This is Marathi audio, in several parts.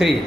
3.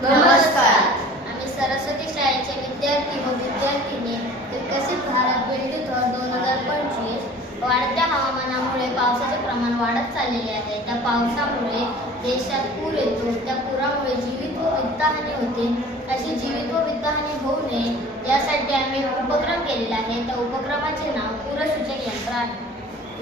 नमस्कार. आम्ही सरस्वती शाळेचे विद्यार्थी व विद्यार्थिनी विकसित भारत बिल्डिंग 2025 वाढत्या हवामानामुळे पावसाचे प्रमाण वाढत चाललेले आहे. त्या पावसामुळे देशात पूर येतो. त्या पुरामुळे जीवित व वित्तहानी होते. अशी जीवित व वित्तहानी होऊ नये यासाठी आम्ही उपक्रम केलेला आहे. त्या उपक्रमाचे नाव पूरसूचक यंत्र आहे.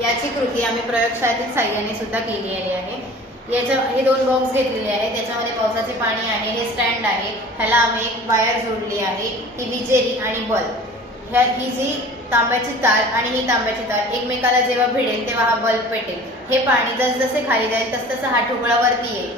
याची कृती आम्ही प्रयोगशाळेतील साह्याने सुद्धा केलेली आहे. हे 2 बॉक्स घेतलेले आहेत. त्याच्यामध्ये पावसाचे पाणी आहे. हे स्टँड आहे. ह्याला आम्ही एक वायर जोडली आहे. ही विजेरी आणि बल्ब. ही जी तांब्याची तार आणि ही तांब्याची तार एकमेकाला जेव्हा भिडेल तेव्हा हा बल्ब पेटेल. हे पाणी जसजसे खाली जाईल तसतसं हा ठोकळा वरती येईल.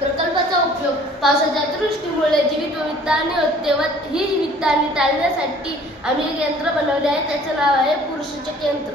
प्रकल्पाचा उपयोग पावसाच्या अतिवृष्टीमुळे जीवित व वित्तहानी होते व ही वित्तहानी टाळण्यासाठी आम्ही एक यंत्र बनवले आहे. त्याचे नाव आहे पूरसूचक यंत्र.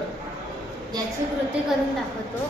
याची कृती करून दाखवतो.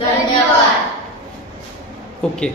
धन्यवाद. ओके.